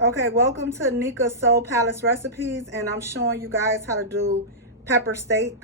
Okay, welcome to Nika's Soul Palace Recipes, and I'm showing you guys how to do pepper steak.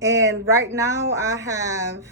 And right now I have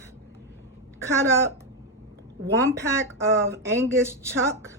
cut up 1 pack of Angus chuck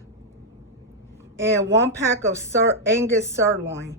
and 1 pack of Angus sirloin.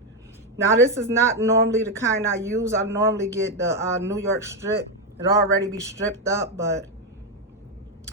Now this is not normally the kind I use. I normally get the New York strip. It already be stripped up, but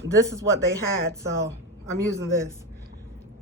this is what they had, so I'm using this.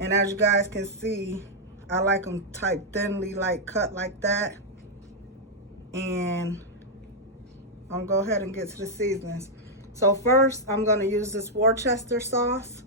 And as you guys can see, I like them type thinly, like cut like that. And I'm gonna go ahead and get to the seasonings. So first, I'm gonna use this Worcestershire sauce.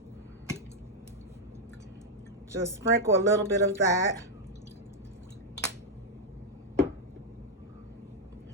Just sprinkle a little bit of that.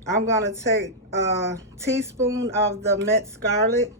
I'm gonna take a teaspoon of the minced garlic.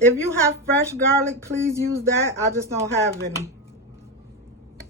If you have fresh garlic, please use that. I just don't have any.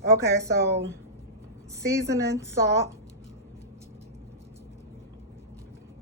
Okay, so seasoning, salt.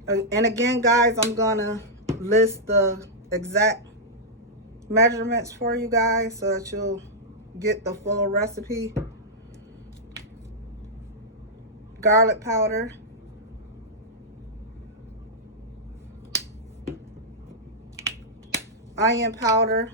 And again, guys, I'm gonna list the exact measurements for you guys so that you'll get the full recipe. Garlic powder. Onion powder.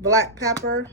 Black pepper.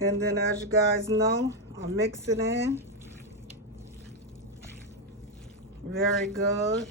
And then, as you guys know, I'll mix it in. Very good.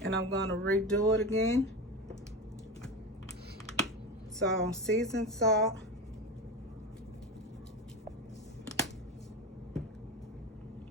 And I'm going to redo it again. So seasoned salt,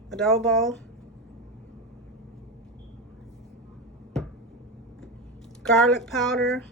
adobo, garlic powder,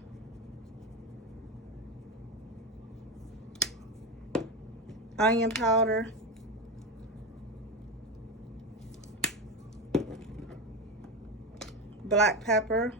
onion powder, black pepper,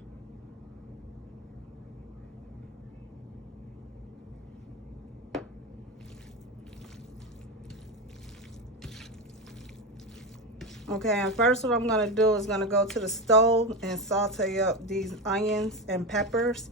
okay, and first what I'm going to do is going to go to the stove and saute up these onions and peppers.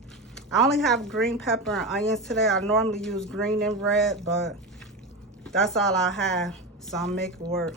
I only have green pepper and onions today. I normally use green and red, but that's all I have, so I'll make it work.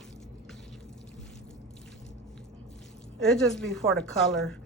It just be for the color.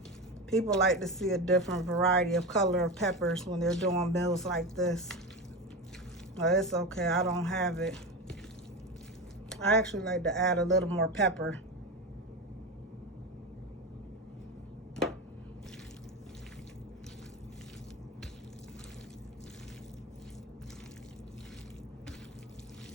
People like to see a different variety of color of peppers when they're doing meals like this. But it's okay, I don't have it. I actually like to add a little more pepper.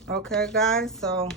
Okay, guys, so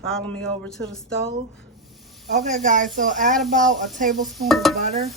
follow me over to the stove. Okay, guys, so add about a tablespoon of butter.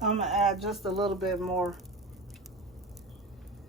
I'm gonna add just a little bit more.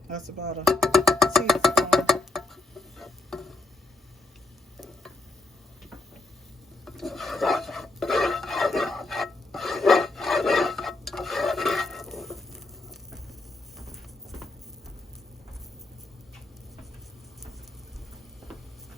That's about a teaspoon.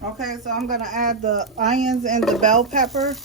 Okay, so I'm gonna add the onions and the bell pepper.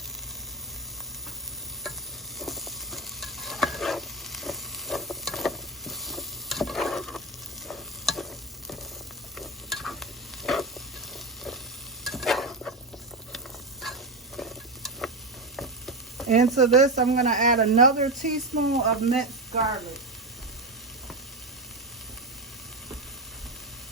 Into this, I'm gonna add another teaspoon of minced garlic.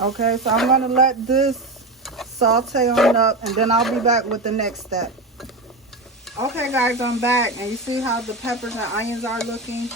Okay, so I'm gonna let this saute on up, and then I'll be back with the next step. Okay guys, I'm back, and you see how the peppers and onions are looking.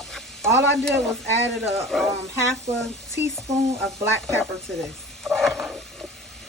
All I did was added a half a teaspoon of black pepper to this,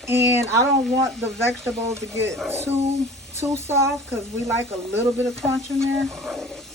and I don't want the vegetables to get too soft because we like a little bit of crunch in there.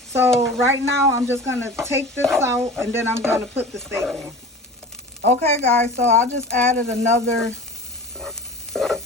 So right now I'm just gonna take this out, and then I'm gonna put the steak in. Okay guys, so I just added another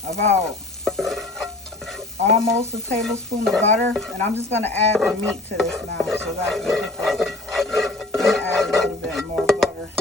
about almost a tablespoon of butter, and I'm just gonna add the meat to this now. So that's the I'm gonna add a little bit more butter.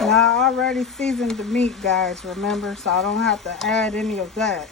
Now I already seasoned the meat, guys, remember, so I don't have to add any of that.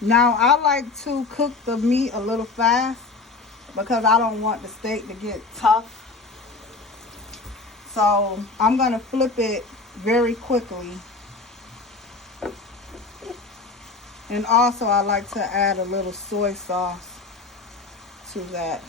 Now I like to cook the meat a little fast because I don't want the steak to get tough. So I'm gonna flip it very quickly. And also I like to add a little soy sauce to that.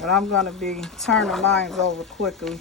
But I'm gonna be turning mine over quickly.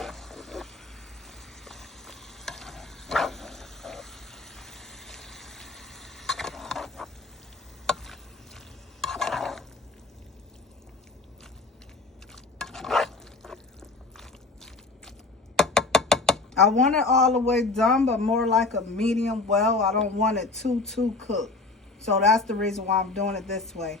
I want it all the way done, but more like a medium well. I don't want it too cooked. So that's the reason why I'm doing it this way.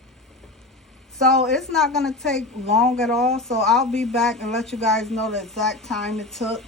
So it's not going to take long at all. So I'll be back and let you guys know the exact time it took.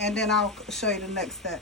And then I'll show you the next step.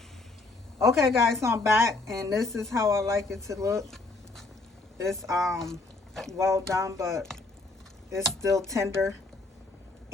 Okay guys, so I'm back. And this is how I like it to look. It's well done, but it's still tender.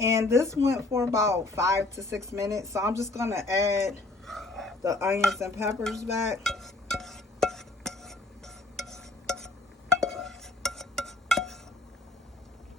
And this went for about 5 to 6 minutes. So I'm just going to add the onions and peppers back.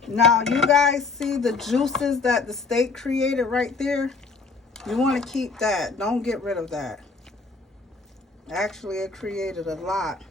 Now, you guys see the juices that the steak created right there? You want to keep that. Don't get rid of that. Actually, it created a lot.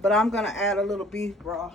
But I'm going to add a little beef broth.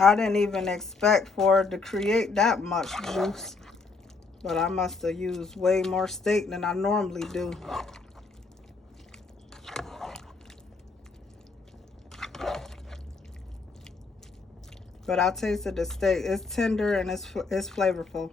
I didn't even expect for it to create that much juice, but I must have used way more steak than I normally do. But I tasted the steak. It's tender and it's flavorful.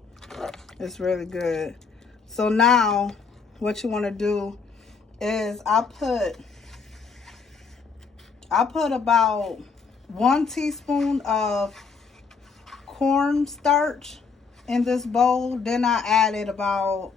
It's really good. So now what you want to do is I put about 1 teaspoon of cornstarch in this bowl. Then I added about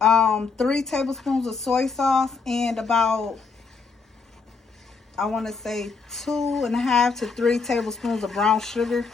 3 tablespoons of soy sauce and about, I want to say 2.5 to 3 tablespoons of brown sugar.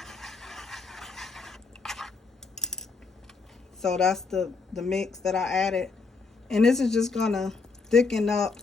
So that's the mix that I added. And this is just gonna thicken up.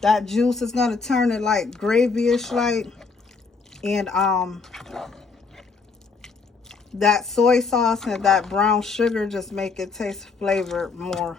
That juice is gonna turn it like gravy-ish like. And that soy sauce and that brown sugar just make it taste flavored more.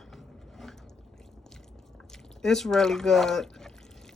It's really good.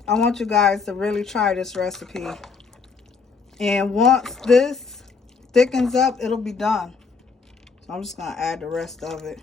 I want you guys to really try this recipe. And once this thickens up, it'll be done. So I'm just going to add the rest of it.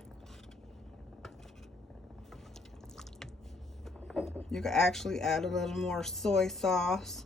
You can actually add a little more soy sauce.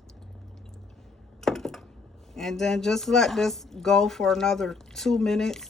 And then just let this go for another 2 minutes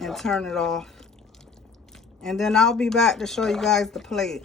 and turn it off. And then I'll be back to show you guys the plate.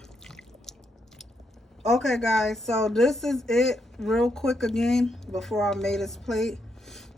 Okay guys, so this is it real quick again before I made this plate.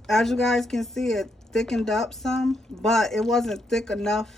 As you guys can see, it thickened up some, but it wasn't thick enough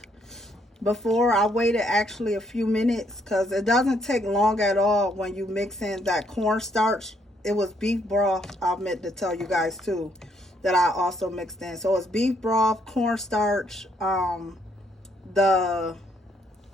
before. I waited actually a few minutes because it doesn't take long at all when you mix in that cornstarch. It was beef broth, I meant to tell you guys too, that I also mixed in. So it's beef broth, cornstarch, the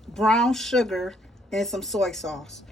brown sugar, and some soy sauce.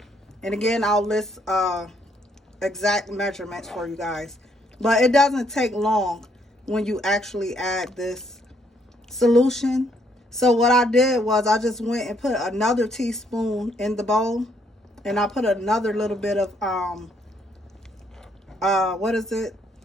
And again, I'll list exact measurements for you guys. But it doesn't take long when you actually add this solution. So what I did was I just went and put another teaspoon in the bowl. And I put another little bit of,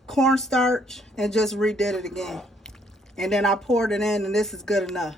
cornstarch, and just redid it again. And then I poured it in, and this is good enough.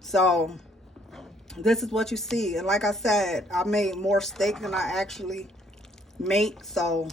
So this is what you see. And like I said, I made more steak than I actually make, so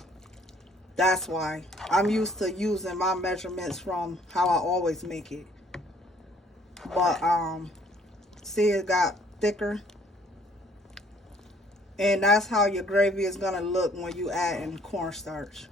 that's why. I'm used to using my measurements from how I always make it. But see, it got thicker. And that's how your gravy is gonna look when you add in cornstarch.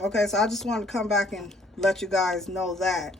Okay, so I just wanted to come back and let you guys know that,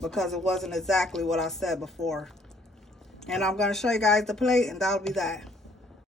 because it wasn't exactly what I said before. And I'm going to show you guys the plate, and that'll be that.